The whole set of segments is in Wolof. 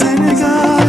Senegal,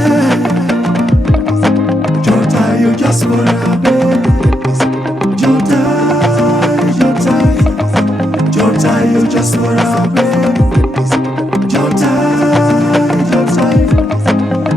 Jota, you just wanna be. Jota, Jota, you just wanna be. Jota,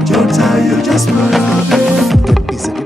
Jota, you just wanna be.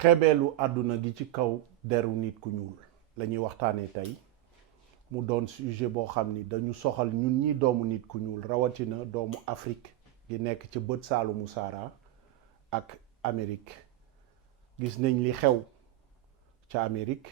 xeebeelu àdduna gi ci kaw deru nit ku ñuul la ñuy waxtaanee tey mu doon sujet boo xam ni dañu soxal ñun ñi doomu nit ku ñuul rawatina doomu Afrique gi nekk ci bët saalumu Sahara ak Amérique gis nañ li xew ca Amérique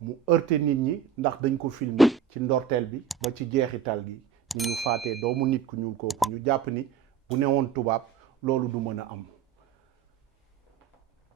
mu heurté nit ñi ndax dañ ko filmer ci ndorteel bi ba ci jeexital gi ni ñu faatee doomu nit ku ñuul kooku ñu jàpp ni bu newoon tubaab loolu du mën a am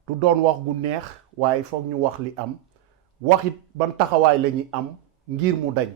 du doon wax gu neex waaye foog ñu wax li am waxit ban taxawaay la ñuy am ngir mu dañ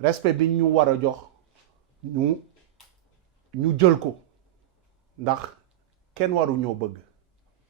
respect bi ñu war a jox ñu jël ko ndax kenn waru ñoo bëgg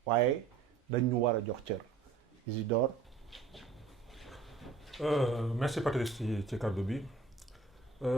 waaye dañ ñu war a jox cër Isidore. Merci Patrice ci kàddu bi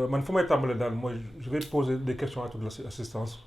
man fu may tàmbalee daal mooy je vais poser des questions à toute l'assistance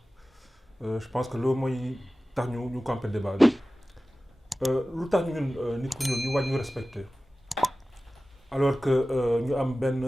je pense que loolu mooy tax ñu camper débat bi lu tax ñun nit ku ñuul ñu war ñu respecter alors que ñu am benn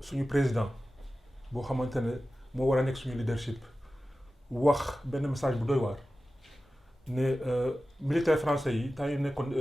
suñu président boo xamante ne moo war a nekk suñu leadership wax benn message bu doy waar ne militaires français yi temps yu nekkoon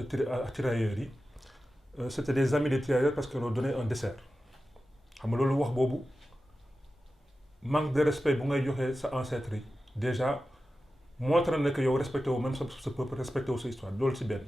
tirailleurs yi c'était des amis des tirailleurs parce que leur donné un dessert xam nga loolu wax boobu manque de respect bu ngay joxee sa ancêtre yi déjà montre na que yow respecté wu même sa peuple respecté wu sa histoire loolu si benn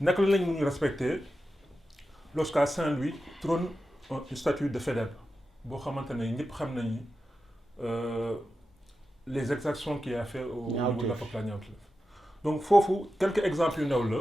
naka la lañ mun ñu respecté lorsqu'à Saint-Louis trône une statue de Faidherbe boo xamante ne ñëpp xam nañu les exactions qu'il a fait au niveau de la Fapal ñaawteef donc foofu quelques exemples yu ndaw la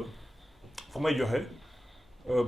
fu may joxe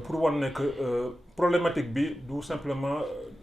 pour wan ne que problématique bi du simplement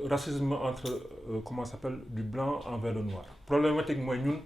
racisme entre comment ça s'appelle du blanc envers le noir problématique mooy ñun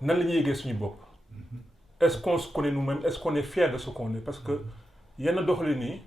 nan la ñuy yëgee suñu bopp est-ce qu'on se connaît nous-mêmes est-ce qu'on est fier de ce qu'on est parce que yenn doxalin yi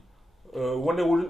wanewul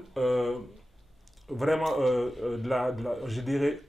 vraiment de la je dirais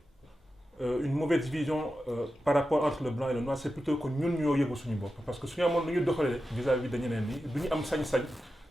une mauvaise vision par rapport entre le blanc et le noir c'est plutôt que ñun ñoo yëgu suñu bopp parce que suñu amoon nu ñu doxalee vis-à-vis de ñeneen ñi du ñu am sañ-sañ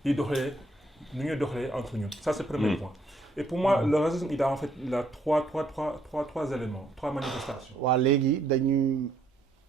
di doxalee nu ñuy doxalee entre ñun ça c'est le premier point et pour moi le racisme il a en fait il a trois éléments trois manifestations. waa léegi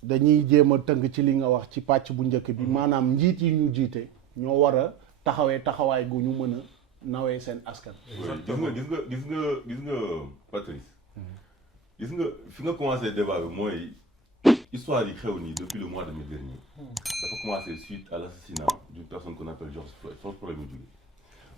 dañuy jéem a tënk ci li nga wax ci pàcc bu njëkk bi maanaam njiit yi ñu jiite ñoo war a taxawaay gu ñu mën a nawee seen askan. gis nga Patrice. gis nga fi nga commencé débat bi mooy histoire yi xew nii depuis le mois de mai dernier. dafa commencé suite à l'assassinat d'une personne qu'on appelle George Floyd foofu problème yu jógee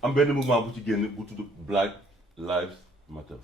am benn mouvement bu ci génn bu tudd Black Lives Matter.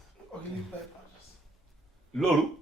loolu.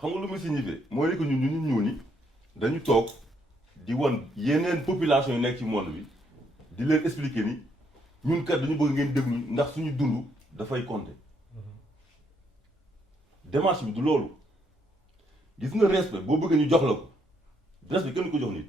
xam nga lu muy signifié mooy que ñun ñuul ñi dañu toog di wan yeneen population yi nekk ci monde bi di leen expliquer ni ñun kat dañu bëgg ngeen déglu ndax suñu dund dafay compter démarche bi du loolu gis nga respect boo bëggee ñu jox la ko respect kenn ko jox nit.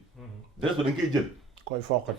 respect da nga koy jël. koy foqal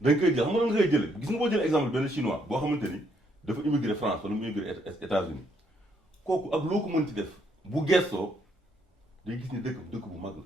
da nga koy jël xam nga da nga koy jëlee gis nga boo jëlee exemple benn chinois boo xamante ni dafa immigré France wala mu immigré États-Unis kooku ak loo ko mën ci def. bu gestoo day gis ne dëkk bu mag la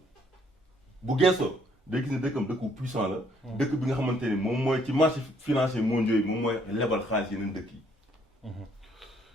bu gestoo day gis ne dëkkam dëkk bu puissant la dëkk bi nga xamante ni moom mooy ci marché financier mondiaux yi moom mooy lebal xaalis yeneen dëkk yi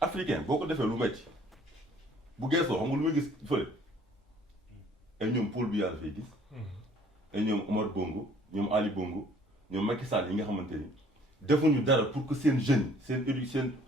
africain boo ko defee lu metti bu gestoo xam nga lu may gis fële ay ñoom Paul Biya dafay gis ay ñoom Omar Bongo ñoom Ali Bongo ñoom Macky Sall yi nga xamante ni defuñu dara pour que seen jeunes seen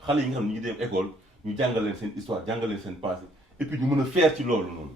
xale yi nga xam ne ñu ngi dem école ñu jàngal leen seen histoire jàngal leen seen passé et puis ñu mën a faire ci loolu noonu.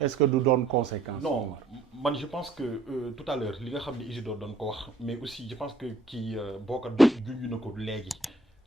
est-ce que du doon conséquence. non man je pense que tout à l'heure li nga xam ne Isidore doon ko wax mais aussi je pense que kii bokkat junj na ko léegi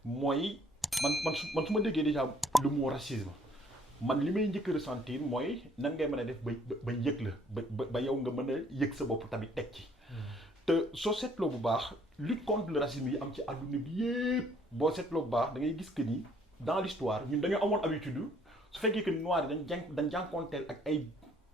mooy man su ma déggee déjà le mot racisme man li may njëkk a ressentir mooy nan ngay mën a def ba yëg la ba yow nga mën a yëg sa bopp tamit teg ci. te soo seetloo bu baax lutte contre le racisme yi am ci àdduna bi yépp boo seetloo bu baax da ngay gis que ni dans l'histoire ñun dañoo amoon habitude su fekkee que noir yi dañ jànkoonteel ak ay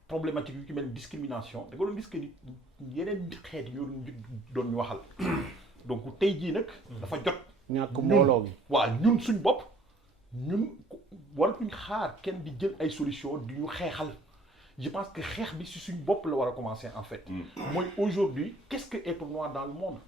problématiques yu ci mel discrimination da nga doon gis que ni yeneen xeet yoo doon ñu waxal donc tey jii nag dafa jot ñàkk mbooloo gi waaw ñun suñ bopp ñun waratuñ xaar kenn di jël ay solution di ñu xeexal je pense que xeex bi si suñ bopp la war a commencer en fait mooy aujourd'hui qu'est-ce que être noir dans le monde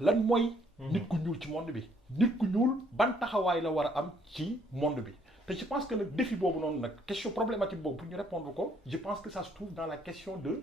lan mooy nit ku ñuul ci monde bi nit ku ñuul ban taxawaay la war a am ci monde bi te je pense que nag défi boobu noonu nag question problématique boobu pour ñu répondre ko je pense que ça se trouve dans la question de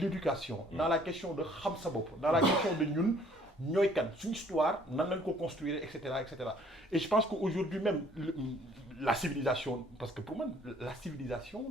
l'éducation dans la question de xam sa bopp dans la question de ñun ñooy kan suñu histoire nan lañ ko construire et cetera et je pense que aujourd'hui même la civilisation parce que pour moi la civilisation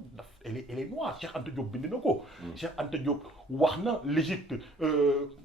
elle est noire Cheikh Anta Diop bind na ko Cheikh Anta Diop wax na l'Égypte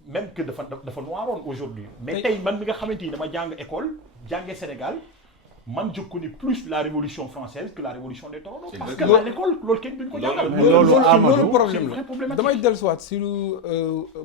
même que dafa noiroon aujourd'hui mais tey man mi nga xamante ni dama jàng école jàngee Sénégal man je connais plus la révolution française que la révolution des Toronto parce que à l'école loolu kenn duñ ko jàngal loolu problème la damay dellusiwaat si lu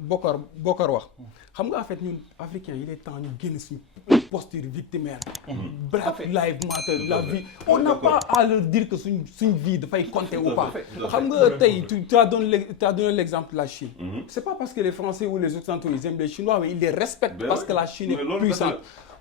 Bokar wax xam nga en fait ñun africains il est temps ñu génn suñu posture victimaire Black Lives Matter la vie on n'a pas à leur dire que suñ vie dafay compter ou pas xam nga tey tu as donné l'exemple de la Chine c'est pas parce que les Français ou les Occidentaux ils aiment les Chinois mais ils les respectent parce que la Chine est puissante.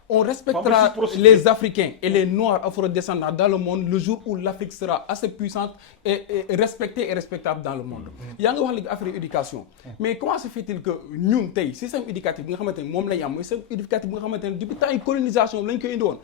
On respectera les Africains et les Noirs afro-descendants dans le monde le jour où l'Afrique sera assez puissante et respectée et respectable dans le monde. yaa ngi wax léegi affaire éducation. mais comment se fait-il que ñun tey système éducatif bi nga xamante ne moom la ñu am mooy système éducatif bi nga xamante ne depuis temps yi colonisation bi la ñu koy indi woon.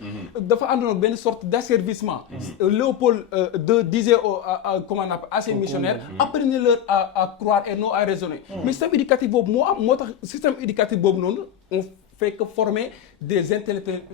dafa àndoon benn sorte d'asservissement. Léopold II disait comment on appelle à ses missionnaires. apprenez-leur à croire et non à raisonner. mais système éducatif boobu moo am moo tax système éducatif boobu noonu fait que former des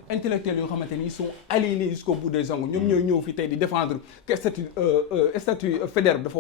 intellectuels yoo xamante ni ils sont aliénés jusqu'au bout des ongles ñoom ñooy ñëw fi tey di défendre que statut Faidherbe dafa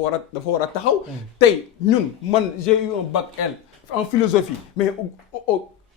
war a taxaw tey ñun man j'ai eu un bac L en philosophie mais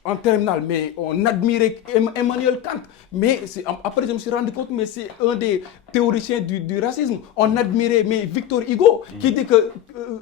en terminale mais on admirait Emmanuel Kant mais après je me suis rendu compte mais c'est un des théoriciens du racisme on admirait mais Victor Hugo qui dit que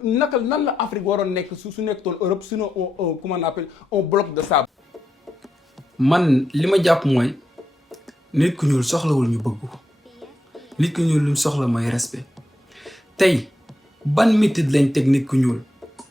nan la Afrique waroon nekk su nekkoon Europe sinon comment on appelle un bloc de sable. man li ma jàpp mooy nit ku ñuul soxlawul ñu bëgg ko nit ku ñuul lu soxla mooy respect tey ban méthode lañ teg nit ku ñuul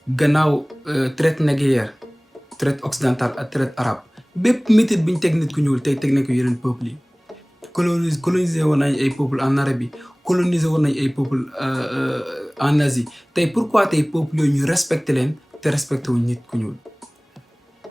gannaaw traite négrière traite occidentale ak traite arabe bépp méthode bi ñu teg nit ku ñuul tey teg nañ ko yeneen peuples yi colonisé woon nañ ay peuples en Arabie colonisé woon nañ ay peuples en Asie tey pourquoi tey peuples yooyu ñu respecté leen te respecté wuñ nit ku ñuul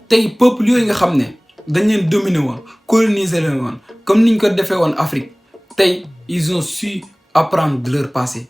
tey peuples yooyu nga xam ne dañ leen dominer woon coloniser leen woon comme niñ ko defee woon Afrique tey ils ont su apprendre de leur passé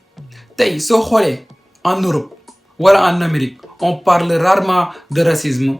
tey soo xoolee en Europe wala en Amérique on parle rarement de racisme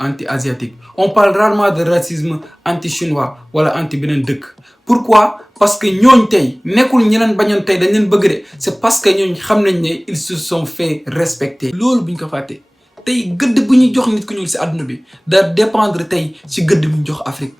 anti-asiatique on parle rarement de racisme anti-chinois wala anti beneen dëkk pourquoi parce que ñooñ tey nekkul ñeneen bañoon tey dañ leen bëgg de c'est parce que ñooñ xam nañ ne ils se sont fait respecter loolu buñ ko fàtte tey gëdd bu ñuy jox nit ku ñuul ci àdduna bi da dépendre tey ci gëdd bu ñu jox Afrique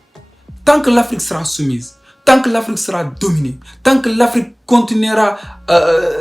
tant que l'Afrique sera soumise tant que l'Afrique sera dominée tant que l'Afrique continuera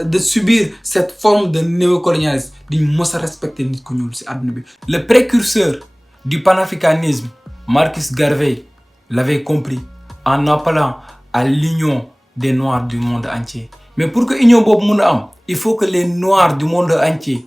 de subir cette forme de néocolonialisme diñ mës a respecter nit ku ñuul ci àdduna bi. Le précurseur du panafricanisme Marcus Garvey l'avait compris en appelant à l'union des Noirs du monde entier mais pour que union boobu mën a am il faut que les Noirs du monde entier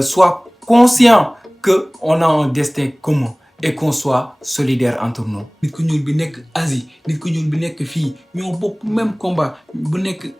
soient conscient que on a un destin commun et qu'on soit solidaire entre nous. nit ku ñuul bi nekk Asie nit ku ñuul bi nekk fii ñoo bokk même combat bu nekk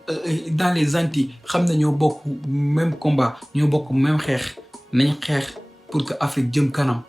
dans les Antilles xam na ñoo bokk même combat ñoo bokk même xeex nañ xeex pour que Afrique jëm kanam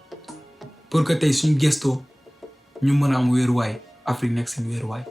pour que tey suñ gestoo ñu mën a am wéeruwaay Afrique nekk seen wéeruwaay.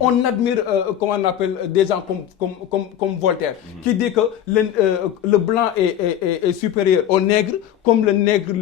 On admire, comment on appelle, des gens comme Voltaire, qui dit que le blanc est supérieur au nègre, comme le nègre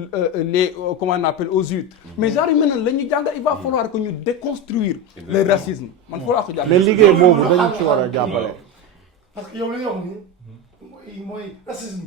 comment on appelle, aux huîtres. Mais genre, maintenant, il va falloir que nous déconstruire le racisme. mais liggéey boobu dañu ci war a jàppale. parce que yow li nga wax nii mooy racisme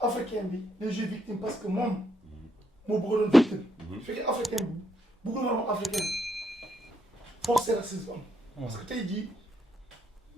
africain bi les juifs victimes parce que moom moo bëgg doon victime. su fekkee africain bi bëgg na moom africain force racisme am. parce que tey jii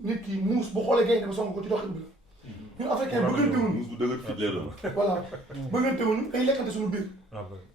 nit ki muus bu xoolee gaynde ba song ko ci doxin bi la. ñun africain bëggantewuñu. muus bu dëgër fit lay doon. voilà bëggantewuñu day lekkante suñu biir.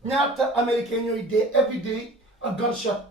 ñaata américain ñooy dee every day a gunshot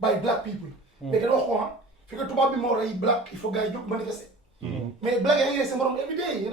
by black people. mais dañoo wax ko fi que tubaab bi moo rey black il faut gars yi jóg manifester mais black yaa ngi seen morom every day in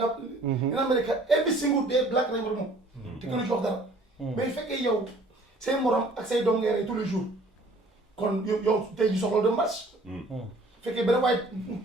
America every single day black nañ morom te kenn ci wax dara mais fekkee yow seen morom ak say doom ngay rey tous les jours kon yow tey ji soxla de marche fekkee benn waay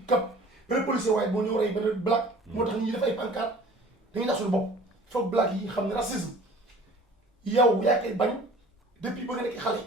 kap benn policier waay boo ñëw rey benn black moo tax ñi def ay pancarte dañuy nax suñu bopp foog black yi xam ne racisme yow yaa koy bañ depuis ba nga nekk xale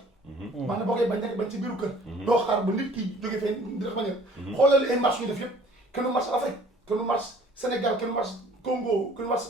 maanaam boo koy bañ nekk bañ ci biiru kër doo xaar ba nit ki jóge fee di def manière xoolal ay marche ñu def yëpp kenn marche Afrique kenn marche Sénégal kenn marche Congo kenn marche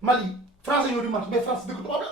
Mali français ñoo di marche mais France dëkk tubaab la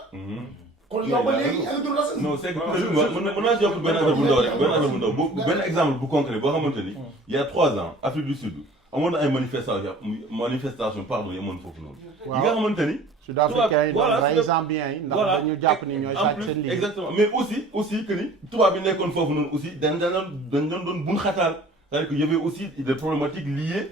kon yow ba léegi yaa ngi dund racisme non c'est que mën naa ci yokk benn affaire bu ndaw rek benn affaire bu ndaw benn exemple bu concret boo xamante ni il y a 3 ans Afrique du Sud amoon na ay manifestation pardon yi amoon foofu noonu yi nga xamante ni Sud-Africains yi doon rey Zambiens yi ndax dañu jàpp ni ñooy sàcc seen liggéey exactement mais aussi que ni tubaab bi nekkoon foofu noonu aussi dañ doon bun xataal c'est-à-dire que y avait aussi des problématiques liées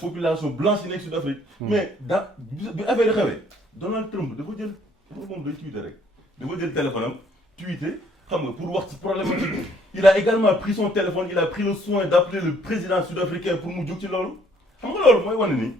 population blanche yi nekk Sud-Afrique mais bi affaire yi xewee Donald Trump dafa jël moom day tweeter rek dafa jël téléphone am tweeter xam nga pour wax ci problématique il a également pris son téléphone il a pris le soin d'appeler le président sud-africain pour mu jóg ci loolu xam nga loolu mooy wane ni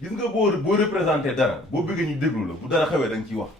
gis nga boo représenté dara boo bëggee ñu déglu la bu dara xewee da nga ciy wax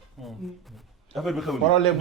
affaire bi xew problème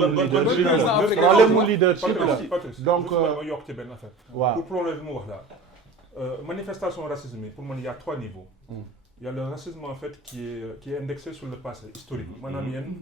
mu leadership la donc ma yokk ci benn affaire waaw pour problème bi mu wax là manifestation racisme pour moi il y a 3 niveaux il y a le racisme en fait qui est indexé sur le passé historique maanaam yéen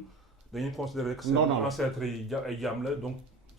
dañuy considérer que seen ancêtres yi ay jaam la donc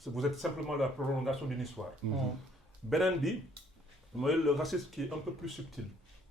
vous êtes simplement la prolongation d'une histoire beneen bi mooy le racisme qui est un peu plus subtil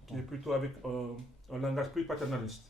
qui est plutôt avec un langage plus paternaliste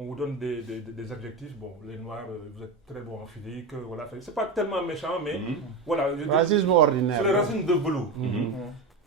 on vous donne des adjectifs bon les noirs vous êtes très bons en physique voilà c'est pas tellement méchant mais voilà racisme ordinaire c'est le racisme de velours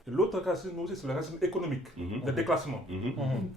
l'autre racisme aussi c'est le racisme économique de déclassement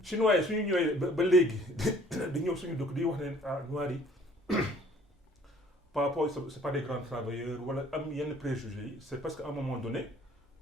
chinois yi suñu ñëwee ba léegi di ñëw suñu dëkk di wax ne noirs yi par rapport c'est pas des grands travailleurs wala am yenn préjugés yi c'est parce qu'à un moment donné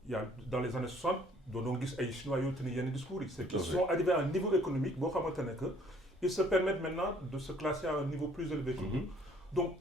il y a dans les années 60 doon gis ay chinois yoo te ni yenn discours yi c'est qu'ils sont arrivés à un niveau économique boo xamante ne que ils se permettent maintenant de se classer à un niveau plus élevé que nous donc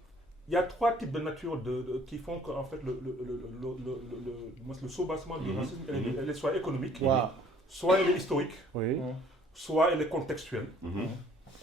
il y a 3 types de nature qui font que en fait le soubassement du racisme elle est soit économique soit elle est historique soit elle est contextuelle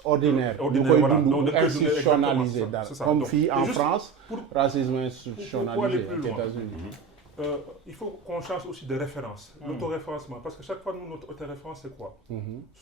ordinaire ñu koy dund institutionnalisé daal comme fii en France racisme institutionnalisé aux États-Unis il faut qu'on change aussi de référence l'autoréférencement parce que chaque fois nous notre autoréférence c'est quoi ce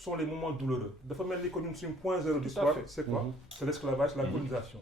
sont les moments douloureux dafa mel ni que ñun suñu point zéro d'histoire c'est quoi c'est l'esclavage la colonisation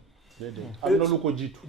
am na lu ko jiitu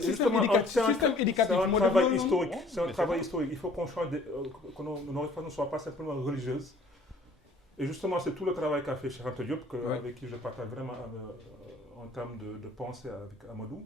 système éducatif c'est un travail historique il faut qu'on change que nos références ne soient pas simplement religieuses et justement c'est tout le travail qu'a fait Cheikh Anta Diop avec qui je partage vraiment en termes de pensée avec Amadou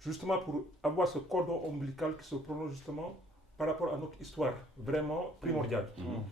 justement pour avoir ce cordon ombilical qui se prolonge justement par rapport à notre histoire vraiment primordiale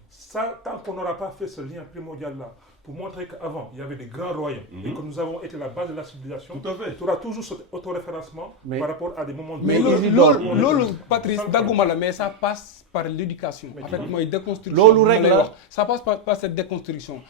ça tant qu'on n'aura pas fait ce lien primordial là pour montrer qu'avant il y avait des grands royaumes et que nous avons été la base de la civilisation tout à fait tu auras toujours cet autoréférencement par rapport à des moments mais loolu Patrice dagguma la mais ça passe par l'éducation en fait mooy déconstruction loolu rek la ça passe par cette déconstruction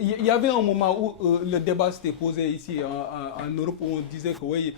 il y avait un moment où le débat s'était posé ici en Europe où on disait que oui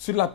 sur la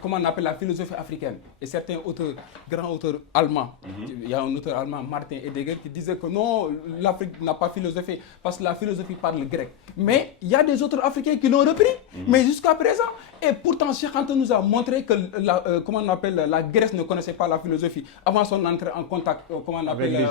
comment on appelle la philosophie africaine et certains auteurs grands auteurs allemands il y a un auteur allemand Martin Heidegger qui disait que non l'Afrique n'a pas philosophie parce que la philosophie parle grec mais il y a des auteurs africains qui l'ont repris mais jusqu'à présent et pourtant Cheikh Anta nous a montré que comment on appelle la Grèce ne connaissait pas la philosophie avant son entrée en contact comment on appelle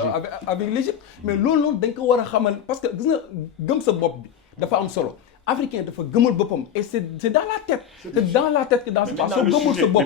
avec l'Égypte mais loolu noonu dañ ko war a xamal parce que gis nga gëm sa bopp bi dafa am solo africain dafa gëmal boppam et c'est dans la tête c'est dans la tête que dans ce pas soo gëmul sa bopp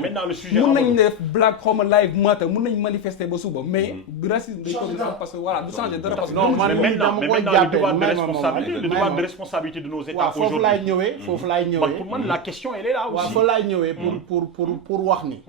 mun nañ def black xawma live matter mun nañ manifester ba suba mais racisme dañ ko parce que voilà du changer dara parce que non man maintenant le devoir de responsabilité de nos États aujourd'hui foofu laay ñëwee pour man la question elle est là aussi foofu laay ñëwee pour wax ni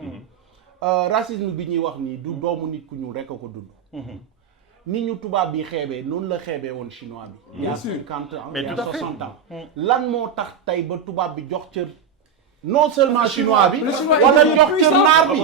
racisme bi ñuy wax ni du doomu nit ku ñuul rek a ko dund ni ñu tubaab bi xeebee noonu la xeebee woon chinois bi. il y a 50 ans il y a 60 ans. lan moo tax tey ba tubaab bi jox cër non seulement chinois bi. wala jox cër naar bi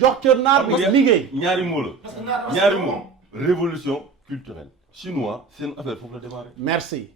jox cër naar bi liggéey. ñaari mots la ñaari mots révolution culturelle chinois seen affaire foofu la démarré. merci.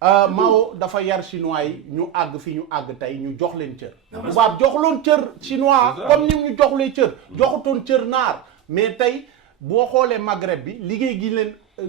Mao dafa yar chinois yi ñu àgg fi ñu àgg tey ñu jox leen cër. tubaab joxuloon cër chinois comme ni ñu joxulee cër. joxutoon cër naar mais tey. boo xoolee Maghreb bi liggéey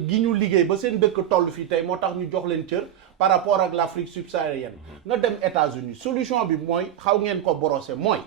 gi ñu liggéey ba seen dëkk toll fii tey moo tax ñu jox leen cër par rapport ak l'Afrique subsaharienne nga dem États-Unis solution bi mooy xaw ngeen ko brosser mooy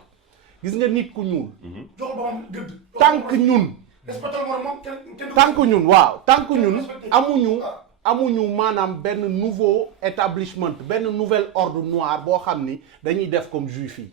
gis nga nit ku ñuul jox ba am gëdd. tànk ñun tànk ñun waaw tànk ñun amuñu maanaam benn nouveau établissement benn nouvel ordre noir boo xam ni dañuy def comme juif yi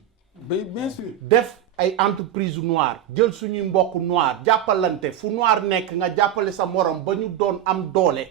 bien sûr def ay entreprise noire jël suñuy mbokk noir jàppalante fu noir nekk nga jàppale sa morom ba ñu doon am doole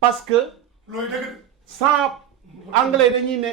parce que loolu dëgg sans anglais dañuy ne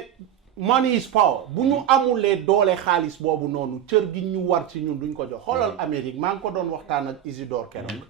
money is power bu ñu amulee doole xaalis boobu noonu cër gi ñu war ci ñun duñ ko jox xoolal Amérique maa ngi ko doon waxtaan ak Isidore keroog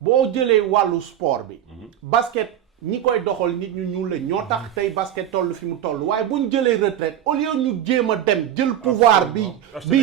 boo jëlee wàllu sport bi basket ñi koy doxal nit ñu ñuul la ñoo tax tey basket toll fi mu toll waaye buñ jëlee retraite au lieu ñu jéem a dem jël pouvoir bi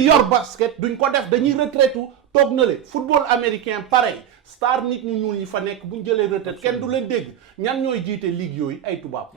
yor basket duñ ko def dañuy retraite toog na le football américain pareil star nit ñu ñuul ñi fa nekk buñ jëlee retraite kenn du leen dégg ñan ñooy jiite ligue yooyu ay tubaab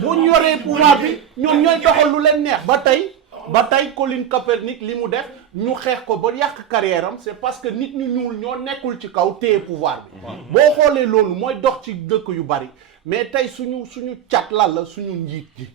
buñ yoree pouvoir bi ñoom ñooy doxal lu leen neex ba tey Colin Kaepernick li mu def ñu xeex ko ba yàq carrière am c'est parce que nit ñu ñuul ñoo nekkul ci kaw téye pouvoir bi boo xoolee loolu mooy dox ci dëkk yu bari mais tey suñu cat lan la suñu njiit ji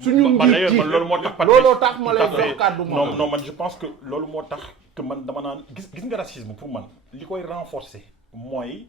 suñu njiit ji looloo tax ma lay jox kàddu non man je pense que loolu moo tax que man dama naan gis nga racisme pour man li koy renforcer mooy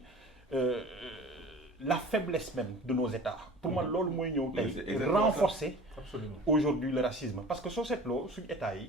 la faiblesse même de nos États pour moi loolu mooy ñëw tey renforcer aujourd'hui le racisme parce que soo seetloo suñu État yi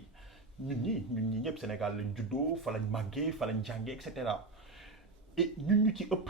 ñun ñi ñëpp Sénégal lañ juddoo fa lañ màggee fa lañ jàngee et cetera et ñun ñu ci ëpp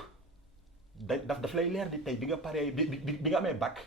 daf lay leer di tey bi nga paree bi nga amee bac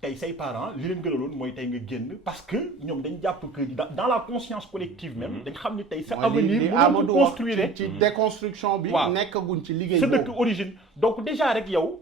tey say parents li leen gënaloon mooy tey nga génn parce que ñoom dañ jàpp que dans la conscience collective même dañ xam ni tey sa avenir mënoo ko construire ci déconstruction bi nekkaguñ ci liggéey sa dëkk origine donc déjà rek yow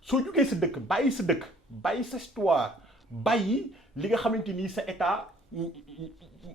soo jugee sa dëkk bàyyi sa histoire bàyyi li nga xamante ni sa état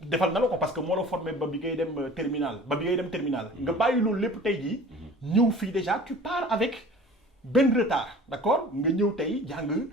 defal na la ko parce que moo la formé ba bi ngay dem terminal nga bàyyi loolu lépp tey jii ñëw fii déjà tu pars avec benn retard d'accord nga ñëw tey jàng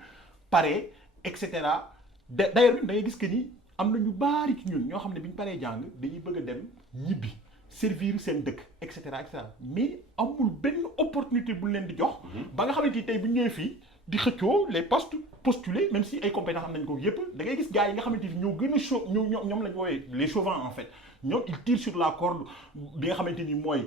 pare et cetera d'ailleurs da ngay gis que ni am na ñu baari ci ñun ñoo xam ne bi ñu paree jàng dañuy bëgg a dem ñibbi servir seen dëkk et cetera mais amul benn opportunité bu leen di jox ba nga xamante ni tey bu ñu ñëwee fii di xëccoo les postes postulés même si ay compétences am nañ ko yëpp da ngay gis gars yi nga xamante ni ñoo gën a ñoom lañ woowee les chauvins en fait ñoom ils tirent sur la corde bi nga xamante ni mooy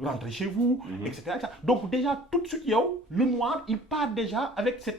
rentrez chez vous et cetera donc déjà tout de suite yow le noir il part déjà avec ce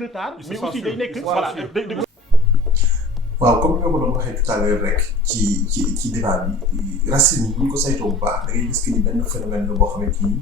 retard mais aussi day nekk voilà waaw comme ni ma ko doon waxee tout à l'heure rek ci débat bi racisme bu ñu ko saytoo bu baax da ngay gis que ni benn phénomène la boo xamante ni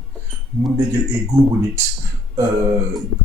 mun na jël ay groupe nit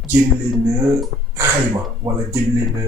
jéem leen a xayma wala jéem leen a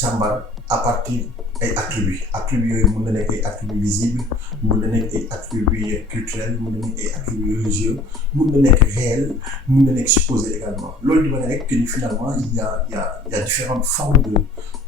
càmbar à partir ay attributs yooyu mun na nekk ay attributs visibles mun na nekk ay attributs culturels mun na nekk ay attributs religieux mun na nekk réel mun na nekk supposé également loolu di wane rek que ni finalement il y a différentes formes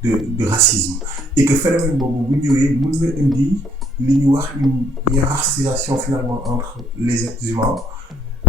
de racisme et que phénomène boobu bu ñëwee mun na indi li ñuy wax une hiérarchisation finalement entre les êtres humains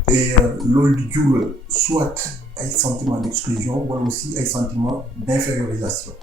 et loolu di jur soit ay sentiments d'exclusion wala aussi ay sentiments d'infériorisation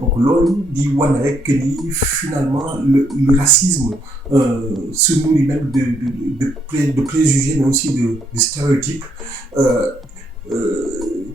donc loolu di wane rek que ni finalement le racisme se nourrit même de préjugés mais aussi de stéréotypes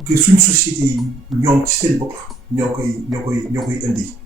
que suñ société yi ñoom ci seen bopp ñoo koy indi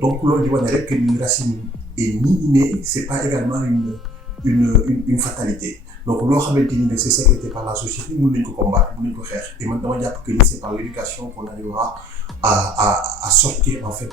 donc loolu di wane rek que le racisme est ni inné c'est pas également une fatalité donc loo xamante ni c'est sécrété par la société mën nañ ko combattre mën nañ ko xeex et man dama jàpp que ni c'est par l'éducation qu'on arrivera à sortir en fait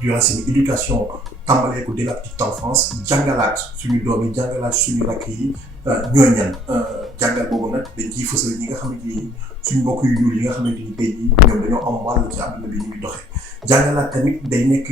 du racisme. Éducation tàmbalee ko dès la petite enfance jàngalaat suñu doom yi jàngalaat suñu rakk yi ñooy ñan jàngal boobu nag dañ ciy fësal ñi nga xamante ni suñu mbokk yu ñuul yi nga xamante ni tey jii ñoom dañoo am wàll ci àdduna bi ñu ngi doxee jàngalaat tamit day nekk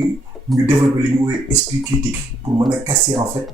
ñu développer li ñu woowee esprit critique pour mën a casser en fait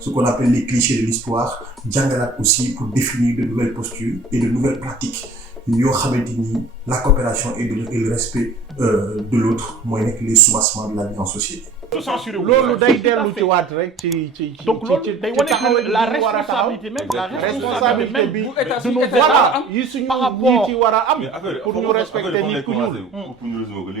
ce qu'on appelle les clichés de l'histoire jàngalaat aussi pour définir de nouvelles postures et de nouvelles pratiques yoo xamante ni la coopération et le respect de l'autre mooy nekk les soubassements de la vie en société. su censuré wu. loolu day dellu ci waat rek ci donc loolu day wane la responsabilité même la responsabilité bi bu état duñu état voilà am yi suñu par rapport ñi ci war a am mais affaire pour ñu respecter nit ku ñuul. pour ñu résumer ko li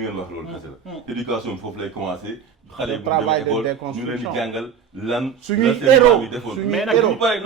ngeen wax loolu kese la. éducation bi foofu lay commencé. xale bu travail de ñu leen di déconstruction jàngal lan. suñuy héros defoon mais nag bu pare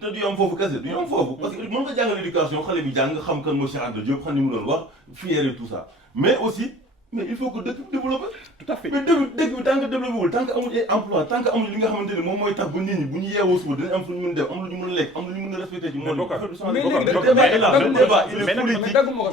te du yom foofu kese du yom foofu parce que mën nga jàngal éducation xale bi jàng xam kan mooy Cheikh Anta Diop xam ni mu doon wax fier et tout ça mais aussi mais il faut que dëkk bi développé. tout à fait mais dëkk bi tant que développé wul tant que amul ay emploi tant que amul li nga xamante ne moom mooy tax ba nit ñi bu ñu yeewoo suba dinañ am fu ñu mën def am lu ñu mën a lekk am lu ñu mën a respecté ci monde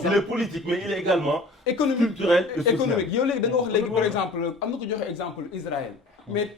il est politique mais il est également culturel et social. économique yow léegi da nga wax léegi par exemple am na ko joxe exemple Israël mais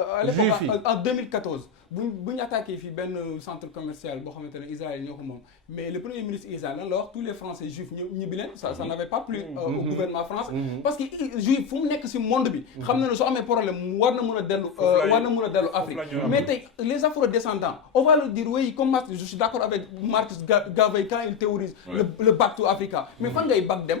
à l'époque en 2014 bu ñu attaqué fii benn centre commercial boo xamante ne Israël ñoo ko moom mais le premier ministre Israël lan la wax tous les Français juifs ñibbi leen ça n'avait pas plu au gouvernement France parce que juif fu mu nekk si monde bi xam na ne soo amee problème war na mën a dellu Afrique mais tey les afro-descendants on va le dire oui comme Marx je suis d'accord avec Marx Garvey quand il théorise le back to Africa mais fan ngay back dem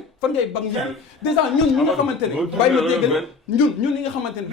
fan ngay back ñibbi déjà ñun ñi nga xamante ne bàyyi ma déggal ñun ñi nga xamante ne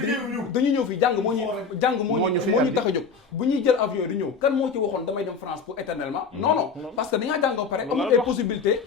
dañu ñëw fii jàng moo ñu tax a jóg bu ñuy jël avion di ñëw kan moo ci waxoon damay dem France pour éternellement non parce que da ngaa jàng ba pare amul ay possibilité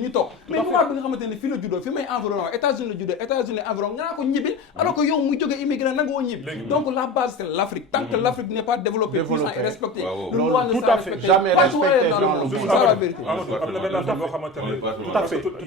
ñu toog mais moment bi nga xamante ne fii la juddoo fi may environnement États-Unis la juddoo États-Unis environnement nga naa ko ñibbi alors que yow muy jógee immigré nanga woo ñibbi donc la base c'est l'Afrique tant que l'Afrique n'est pas développée puissant et respectée le loi ne sera respectée partout dans le monde c'est ça la vérité. am na benn affaire boo xamante ne tout à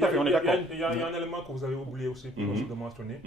fait on est d'accord. Il y a un élément que vous avez oublié aussi de mentionner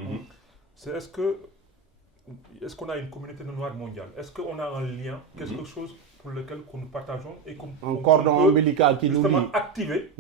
c'est est-ce qu'on a une communauté noire mondiale? Est-ce qu'on a un lien, quelque chose pour lequel nous partageons et un cordon ombilical qui nous lie justement activer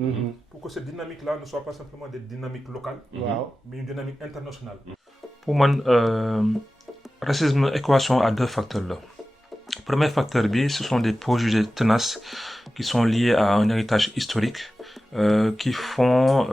pour que cette dynamique-là ne soit pas simplement des dynamiques locales, mais une dynamique internationale. Pour moi, racisme équation à deux facteurs là. Premier facteur B, ce sont des préjugés tenaces qui sont liés à un héritage historique qui font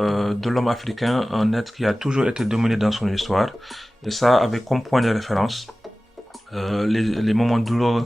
de l'homme africain un être qui a toujours été dominé dans son histoire. Et ça avec comme point de référence les moments douloureux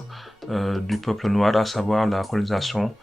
du peuple noir, à savoir la colonisation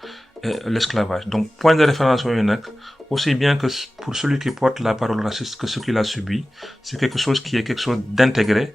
et l'esclavage. Donc point de référence aussi bien que pour celui qui porte la parole raciste que ce qu'il a subi, c'est quelque chose d'intégré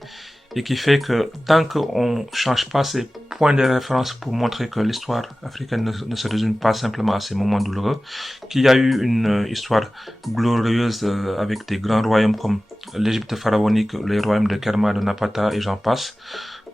et qui fait que tant qu'on ne change pas ces points de référence pour montrer que l'histoire africaine ne se résume pas simplement à ces moments douloureux, qu'il y a eu une histoire glorieuse avec des grands royaumes comme l'Égypte pharaonique, les royaumes de Kerma, de Napata et j'en passe.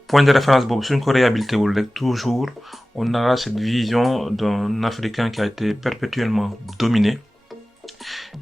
Point de référence, c'est une réhabilité où toujours on aura cette vision d'un Africain qui a été perpétuellement dominé.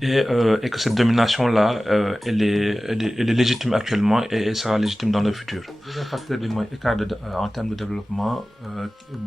Et que cette domination-là, elle est légitime actuellement et elle sera légitime dans le futur. Deuxième facteur de écart en termes de développement,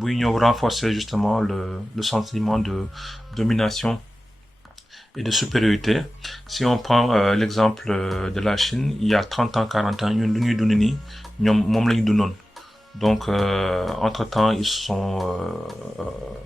nous renforcer justement le sentiment de domination et de supériorité. Si on prend l'exemple de la Chine, il y a 30 ans, 40 ans, donc, entre-temps, ils se sont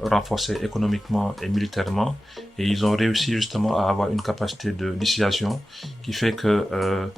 renforcés économiquement et militairement et ils ont réussi justement à avoir une capacité de dissuasion qui fait que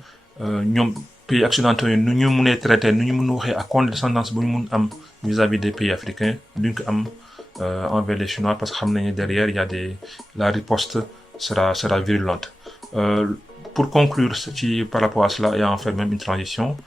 nous, pays occidentaux, nous pouvons traiter, nous pouvons à condescendance vis-à-vis des pays africains, envers les Chinois parce que derrière, il y a la riposte sera virulente. Pour conclure par rapport à cela et en faire même une transition,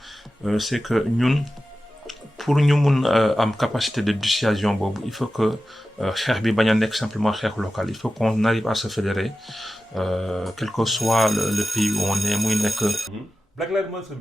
c'est que nous, pour nous avoir capacité de dissuasion, il faut que simplement local. Il faut qu'on arrive à se fédérer, quel que soit le pays où on est. Black Lives Matter,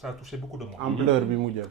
ça a touché beaucoup de monde.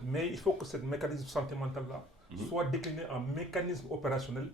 Mais il faut que ce mécanisme sentimental-là soit décliné en mécanisme opérationnel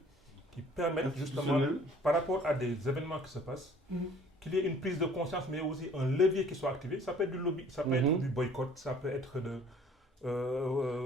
qui permette justement, par rapport à des événements qui se passent, qu'il y ait une prise de conscience, mais aussi un levier qui soit activé. Ça peut être du lobby, ça peut être du boycott, ça peut être de...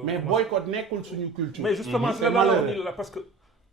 mais boycott n'est qu'une culture. Mais justement, c'est là parce que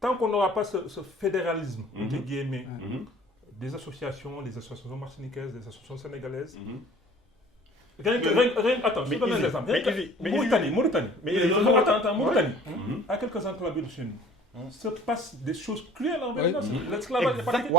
tant qu'on n'aura pas ce fédéralisme, des associations martiniquaises, des associations sénégalaises, attends, je te donne un exemple. Mauritanie. Mauritanie, à quelques enclaves de chez nous, se passe des choses cruelles envers nous. L'esclavage est parti. Nous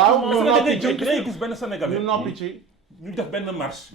avons une marche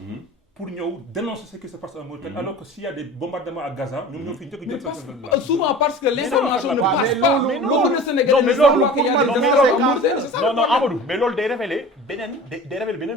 pour nous dénoncer ce qui se passe en Mauritanie, alors que s'il y a des bombardements à Gaza, nous nous finissons de souvent parce que l'information ne passe pas. Beaucoup de Sénégalais ne savent pas qu'il y a des non, Amadou, mais l'ol des révélé benen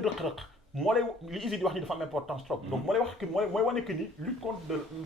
rek moo lay li Izzy di wax ni dafa am importance trop. donc moo lay wax que mooy wane que ni lutte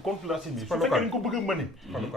contre le racisme. su fekkee dañ ko bëgg a mener.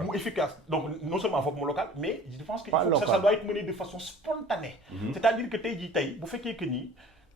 mu efficace donc non seulement foog mu local mais je pense que ça doit être mené de façon spontanée. c'est-à-dire que tey jii tey bu fekkee que ni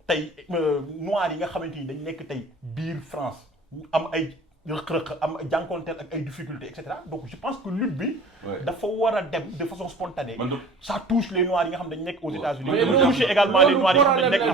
tey noirs yi nga xamante ni dañ nekk tey biir France am ay rëq-rëq am jànkonteel ak ay difficultés et cetera donc je pense que lutte bi. dafa war a dem de façon spontanée. ça touche les noirs yi nga xam dañ nekk aux États-Unis mais touche également les noirs yi nga xam dañ nekk et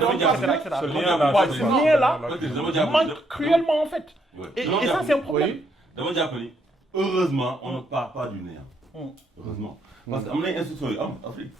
cetera. ce lien-là manque cruellement en fait. et ça c'est un problème. dama jàpp ni heureusement on ne part pas du néant. heureusement parce que am na institutions yu am Afrique.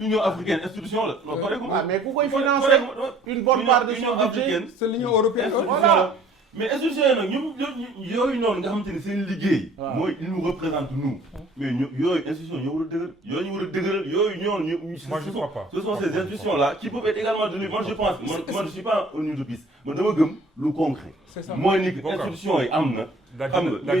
Union africaine institution la. non pare ko mais ku koy financer une bonne part de son budget c'est l'Union européenne. voilà mais institution yi nag ñoom yooyu noonu nga xamante ni seen liggéey. mooy ils nous représentent nous. mais yooyu institution ñoo war a dëgër yooyu ñu war a dëgëral yooyu ñoonu moi je crois pas. ce sont ces institutions là qui peuvent être également données. moi je pense man je suis pas un utopiste man dama gëm lu concret. c'est ça mooy ni que institution yi am na. xam nga mais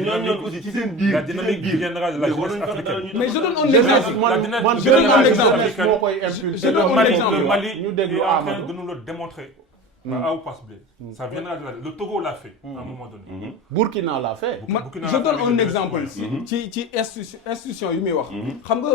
ñooñu aussi ci seen biir. la dynamique viendra de la jeunesse africaine. mais je donne un exemple. man je donne un exemple moo koy impulser. Le Mali est en train de nous le démontrer. A ou passe B. Ça viendra de là. Le Togo l'a fait à un moment donné. Burkina l'a fait. Je donne un exemple ci institution yu muy wax. xam nga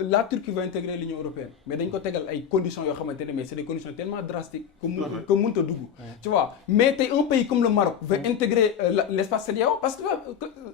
la Turquie va intégrer l'Union européenne mais dañ ko tegal ay conditions yoo xamante ne mais c'est des conditions tellement drastiques que mënut a dugg. tu vois mais tey un pays comme le Maroc veut intégrer l'espace CEDEAO parce que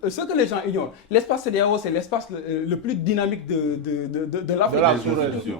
ce que les gens ignorent l'espace CEDEAO c'est l'espace le plus dynamique de l'Afrique.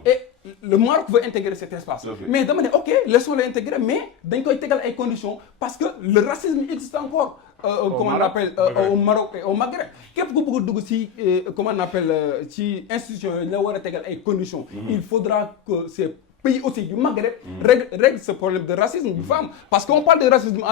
Et le Maroc veut intégrer cet espace. Mais dama ne ok laissons-le intégrer mais dañ koy tegal ay conditions parce que le racisme existe encore. Comment on appelle au Maroc et au Maghreb képp ku bëgg a dugg ci comment on appelle ci institution yooyu la war a tegal ay conditions. il faudra que ces pays aussi du Maghreb règle ce problème de racisme bu fa am parce qu'on parle de racisme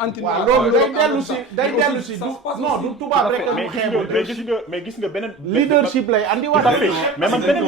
anti loolu day dellu si non du tubaab rek mais gis nga beneen leadership lay andi wax mais man beneen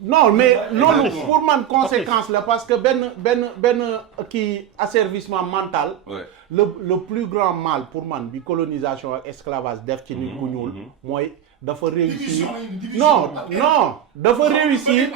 non mais loolu pour man conséquence la parce que benn kii asservissement mental le plus grand mal pour man bi colonisation ak esclavage def ci nit ku ñuul mooy dafa réussir non dafa réussir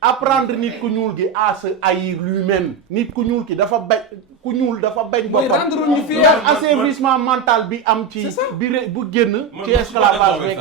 apprendre nit ku ñuul gi à se haïr lui-même nit ku ñuul ki dafa bañ ku ñuul dafa bañ boppam ndax asservissement mental bi am ci bu génn ci esclavage rek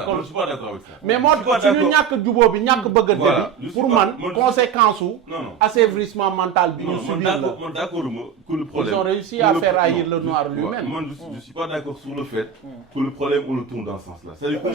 mais moo suñu ñàkk jubóo bi ñàkk bëggante bi pour man conséquence u asservissement mental bi ñu subir la d'accord que le problème ils ont réussi à faire haïr le noir lui-même. Moi je suis pas d'accord sur le fait que le problème on le tourne dans ce sens-là. C'est-à-dire qu'on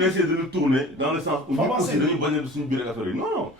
essaie de le tourner dans le sens où nous aussi dañuy bañ a suñu biir catholique. Non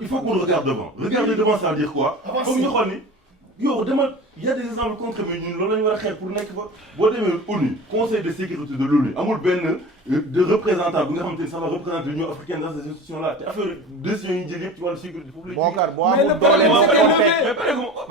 il faut qu'on regarde devant. Regarder devant ça veut dire quoi? Foog ñu xool ni yow dama il y a des exemples concrets mais ñun loolu la ñu war a xeex pour nekk fa boo demee ONU conseil de sécurité de l'ONU amul benn de représentant bi nga xamante ni ça va représenter l'Union africaine dans ces institutions-là te affaire décisions yi ñu jël yëpp ci wàllu sécurité foofu la. Bokar boo amul doole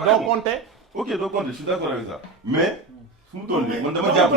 doo compter. ok doo compter je suis d'accord avec ça mais fu mu toll nii man dama jàpp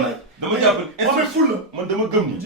man dama gëm ni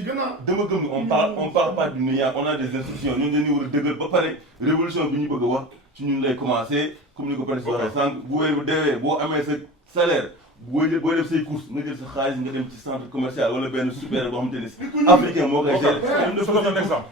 on parle pas du néant on a des institutions ñun dañuy war a dëgër ba pare révolution bi ñu bëgg a wax ci ñun lay commencer comme ni ko Prince waxee sànq bu weer bu deewee boo amee sa salaire booy def say courses nga jël sa xaalis nga dem ci centre commercial wala benn super boo xamante ni africain moo koy gérer. Je te donne un exemple.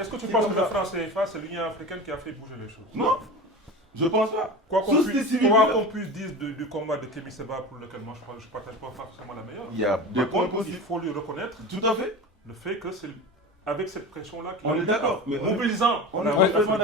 Est-ce que tu penses que le franc CFA c'est l'Union africaine qui a fait bouger les choses? Non. Je pense pas. Quoi qu'on puisse dire du combat de Kémy Séba pour lequel moi je partage pas forcément la meilleure. Il y a des points positifs. Il faut lui reconnaître. Tout à fait. Le fait que c'est avec cette pression-là qu'il on est d'accord. Mais mobilisant. On est parfaitement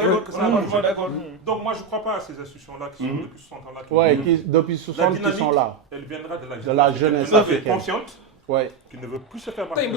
d'accord. Donc moi je crois pas à ces institutions-là qui sont depuis 60 ans là. Ouais, depuis 60 qui sont là. Elle viendra de la jeunesse africaine. Consciente. Ouais. Qui ne veut plus se faire marcher.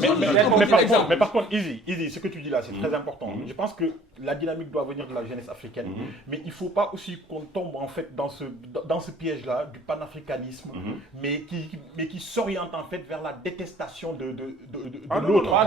Mais par contre, Izzy, ce que tu dis là, c'est très important. Je pense que la dynamique doit venir de la jeunesse africaine, mais il ne faut pas aussi qu'on tombe en fait dans ce piège-là du panafricanisme, mais qui s'oriente en fait vers la détestation de l'autre,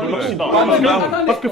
de l'Occident. Parce que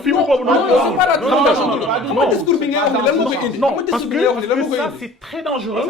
ça c'est très dangereux.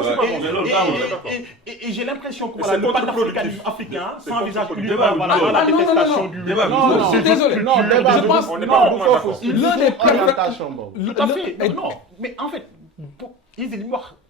Et j'ai l'impression que le panafricanisme africain s'envisage uniquement la détestation du... Non, désolé, non, je pense... On n'est pas vraiment d'accord. L'un des perfects... Tout à fait. Non, mais en fait,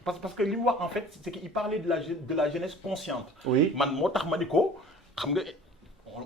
parce que li mu wax en fait, c'est qu'il parlait de la jeunesse consciente. Oui. Man moo tax ma ni ko, xam nga,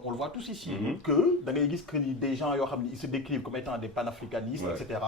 on le voit tous ici, que da ngay gis que des gens yoo xam ne ils se décrivent comme étant des panafricanistes, etc.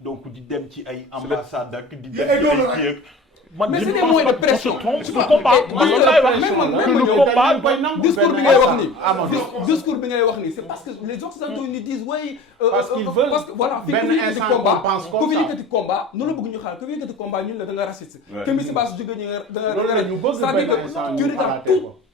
Donc di dem ci ay ambassades ak di dem ci ay mais c'est des moyens de pression. Le combat discours bi ngay wax nii discours bi ngay wax nii c'est parce que les Occidentaux ils nous disent oui parce qu'ils veulent parce que voilà fii ku fi yëkkati combat ku fi yëkkati combat noonu la bëgg ñu xaar ku fi yëkkati combat ñun la da nga raciste te mi si baa su jógee ñu da nga c'est-à-dire que tu regardes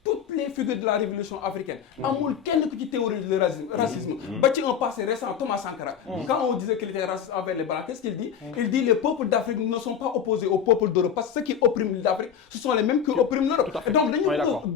toutes les figures de la révolution africaine amul kenn ku ci théorie le racisme ba ci un passé récent Thomas Sankara quand on disait qu'il était raciste envers les blancs qu'est-ce qu'il dit il dit les peuples d'Afrique ne sont pas opposés aux peuples d'Europe parce que ceux qui oppriment l'Afrique ce sont les mêmes qui oppriment l'Europe et donc dañu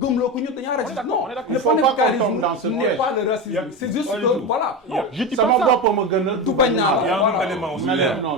gëmloo ko ñun dañaa raciste non le panafricanisme n'est pas le racisme c'est juste que voilà je dis sama pas bopp ma gën a du bañ naa il y a un autre la élément aussi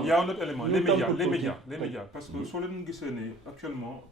il y a un autre élément les médias parce que soo leen gisee ne actuellement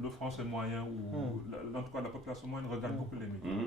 le français moyen ou en tout cas la population moyenne regarde beaucoup les médias.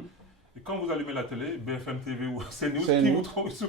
Et quand vous allumez la télé, BFM TV ou CNews,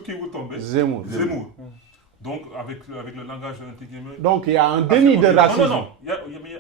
qui vous tombez Zemmour. Donc avec le langage entre guillemets. Donc il y a un déni de racisme. Non, il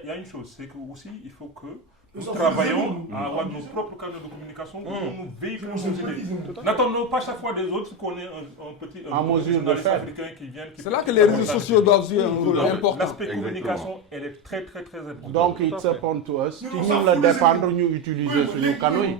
y a une chose, c'est que aussi il faut que nous travaillons à avoir nos propres canaux de communication pour nous véhiculer nos idées. N'attendons pas chaque fois des autres qu'on ait un petit journaliste africain qui vienne. C'est là que les réseaux sociaux doivent jouer un rôle important. L'aspect communication, elle est très très très important. Donc it's upon us ci ñun la dépendre ñu utiliser suñu canaux yi.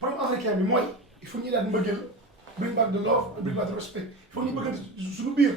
problème africain bi mooy il faut ñu daal mbëggeel bring back the love bring back the respect il faut ñu bëggante suñu biir.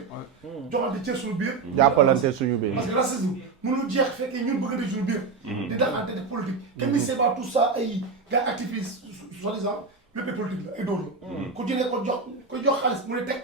joxante cër suñu biir. jàppalante suñu biir. parce que racisme mënul jeex fekkee ñun bëggante suñu biir. di daxante def politique. kenn mi c'est pas tout ça ay gars activistes soi-disant lépp politique la ay dóor la. ku jëlee ko jox xaalis mu ne teg.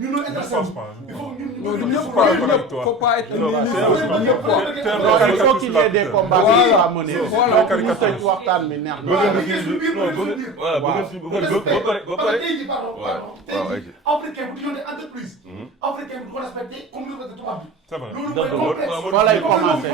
ñun loolu intéressé il faut ñun faut pas être il faut qu'il y ait des combats à mener. voilà waxtaan bi neex africain bu diggante entreprise africain bu ko respecté comme ni ko tubaab bi. C'est vrai. Voilà, il commence.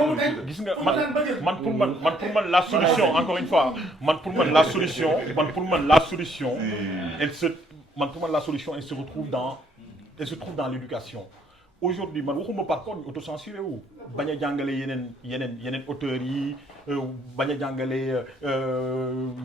gis nga man pour man la solution encore une fois pour man la solution elle se retrouve dans l'éducation. Aujourd'hui man waxuma par contre autocensuré wu bañ a jàngale yeneen auteurs yi bañ a jàngale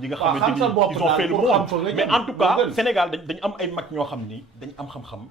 ñi nga xamante ni ils ont fait le monde mais en tout cas Sénégal dañ am ay mag ñoo xam ni dañ am xam-xam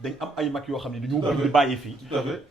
dañ am ay mag yoo xam ni dañoo bëgg bàyyi fii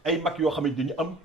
ay mag yoo xam ni dañu am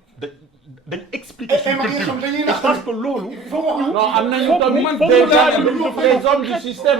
dañ expliquer suñu culture et je pense que loolu non am nañu tamit des hommes du système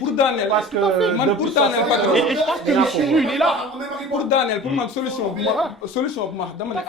pour daaneel parce que man pour daaneel patron et je pense que le sujet il est là pour daaneel pour man solution bu ma dama ne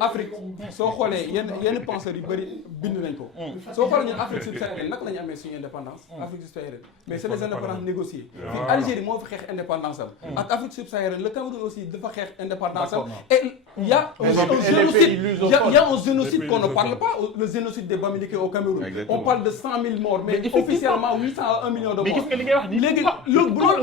Afrique soo xoolee yenn penseurs yu bëri bind nañ ko soo xoolee ñun Afrique subsaharienne naka la ñu amee suñu indépendance Afrique subsaharienne mais c'est les indépendances négociées fii Algérie moo fi xeex indépendance am ak Afrique subsaharienne le Cameroun aussi dafa xeex indépendance am et il y a un génocide qu'on ne parle pas, le génocide des Bamileke au Cameroun. Exactement. On parle de 100 000 morts, mais officiellement 800 à 1 million de morts. mais gis nga li ngay wax nii léegi loolu bu loolu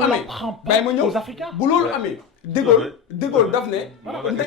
amee aux Africains bu loolu amee De Gaulle daf ne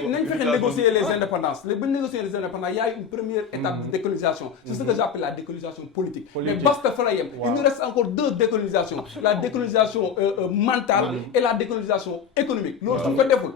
nañ fexe négocier les indépendances léegi ba négocier les indépendances il y a une première étape de décolonisation c'est ce que j'appelle la décolonisation politique mais basta fa la yem il nous reste encore deux décolonisations la décolonisation mentale et la décolonisation économique loolu su ko deful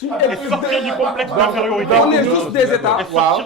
et sortir du complexe d'infériorité. On est tous des États,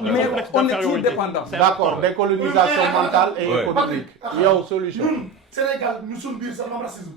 mais on est tous dépendants. D'accord, décolonisation mentale et économique. Yow solution. Sénégal ñu suñu biir sax am racisme.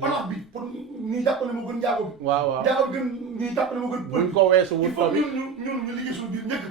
Panax bi pour ñu jàppale moo gën njaago bi. waaw njaago bi gën ñu jàppale moo gën pël. buñ ko weesu wut il faut ñun ñu liggéey suñu biir njëkk.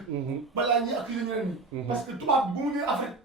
balaa ñuy accuser ñeneen ñi. parce que tubaab bu mu ñëwee Afrique.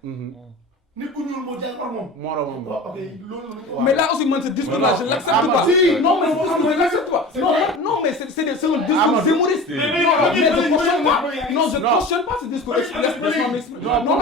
nit ku ñuul moo jël moromam. ok loolu. mais là aussi man ce discours là je l'accepte pas. non mais je l'accepte pas. non mais c'est un discours zémouriste. Non je cautionne pas ce discours. Non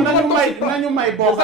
nañu may bokk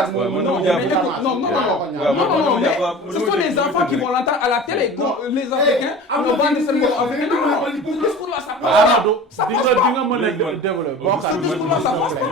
ce sont les enfants qui vont l'entendre à la télé les Africains nous vendent seen bopp africain. Non ce discours là ça passe pas. Ça passe pas. di nga mën a développer. Ce discours là ça passe pas.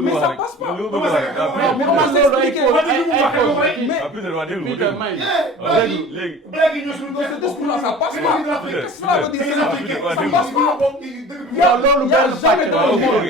Mais ça passe pas. Mais on va s'expliquer. Ce discours-là, ça passe pas. Qu'est-ce que cela veut dire? Ça passe pas. Il y a jamais dans le monde.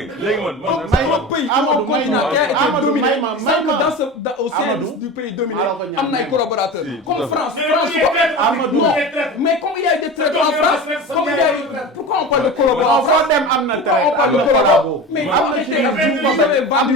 Notre pays, un continent qui a été dominé, sans que au sein du pays dominé, on a des collaborateurs. Comme France. Non. Mais comme il y a des traités en France, pourquoi on parle de collaborateurs en France? Pourquoi on parle de collaborateurs? Mais vous avez vendu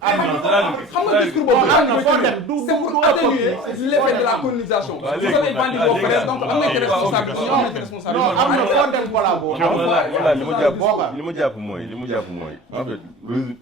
xam nga discours boobu am na foo dem c'est pour atténuer l'effet de la colonisation. Vous avez vendu vos frères donc am na ci responsabilité ñoo am na ci responsabilité. non am na foo dem collabo. voilà li ma jàpp mooy en fait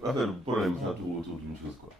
affaire problème ça tourne autour d'une chose quoi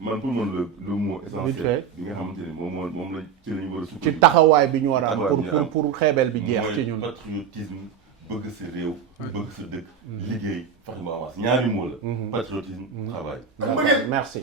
man pour man le mot essentiel bi nga xamante ne moom la ci lañu war a sukkandiku ci taxawaay bi ñu war a am pour xeebel bi jeex ci ñun. patriotisme bëgg sa réew bëgg sa dëkk liggéey fexe mu avance ñaari mots la patriotisme travail. d'accord merci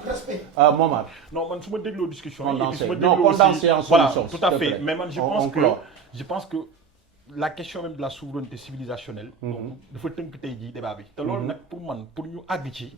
Momar. non man su ma dégloo discussion yi et puis su ma non dégloo condensé en aussi voilà solution, tout à s'il te fait plaît. mais man je pense que la question même de la souveraineté civilisationnelle donc dafa tënk tey jii débat bi te loolu nag pour man pour ñu àgg ci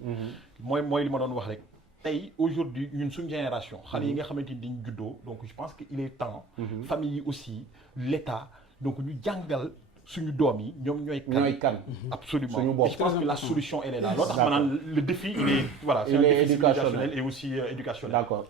mooy li ma doon wax rek tey aujourd'hui ñun suñu génération xale yi nga xamante ni dañ juddoo donc je pense que il est temps famille yi aussi l'État donc ñu jàngal suñu doom yi ñoom ñooy kan absolument et je pense que la solution elle est là loolu tax ma naan le défi il est voilà c'est un défi civilisationnel et aussi éducationnel. D'accord.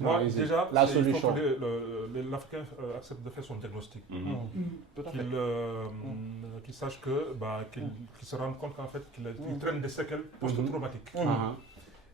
Moi, déjà, la solution. solution. Il faut que l'Africain accepte de faire son diagnostic. Tout à fait. Qu'il sache qu'il se rende compte qu'en fait, qu'il traîne des séquelles post-traumatiques.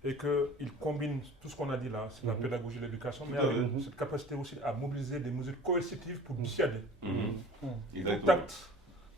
Et qu'il combine tout ce qu'on a dit là, c'est la pédagogie, l'éducation, mais avec cette capacité aussi à mobiliser des mesures coercitives pour dissuader. Tout acte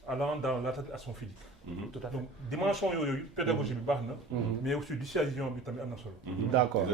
allant dans l'attaque à son physique. Tout à fait. Donc, dimension pédagogie, mais aussi dissuasion, d'accord.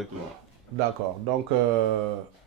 D'accord donc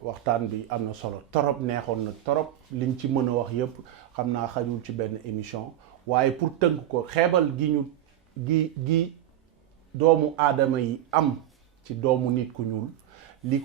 waxtaan bi am na solo torop neexoon na torop liñ ci mën a wax yëpp xam naa xajul ci benn émission waaye pour tënk ko xeebal gi doomu aadama yi am ci doomu nit ku ñuul li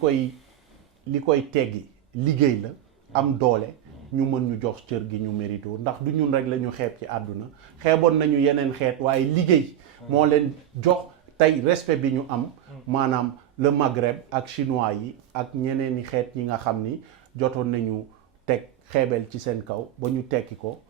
koy teggi liggéey la am doole ñu mën ñu jox cër gi ñu mérito ndax du ñun rek la ñu xeeb ci àdduna xeeboon nañu yeneen xeet waaye liggéey moo leen jox tey respect bi ñu am maanaam le Maghreb ak chinois yi ak ñeneen i xeet ñi nga xam ni jotoon nañu teg xeebel ci seen kaw ba ñu tekki ko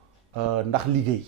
ndax liggéey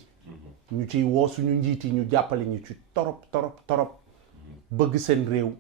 ñu ciy woo suñu njiit yi ñu jàppale ñu ci torop bëgg seen réew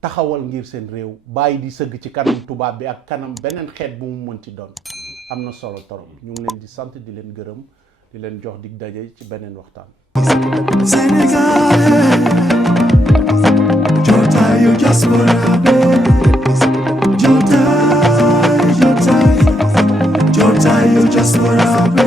taxawal ngir seen réew bàyyi di sëgg ci kanam tubaab bi ak kanam beneen xeet bu mu mën ci doon am na solo torop ñu ngi leen di sant di leen gërëm di leen jox dig daje ci beneen waxtaan. You just wanna be Jota, you just wanna be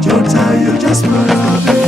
Jota, you just wanna be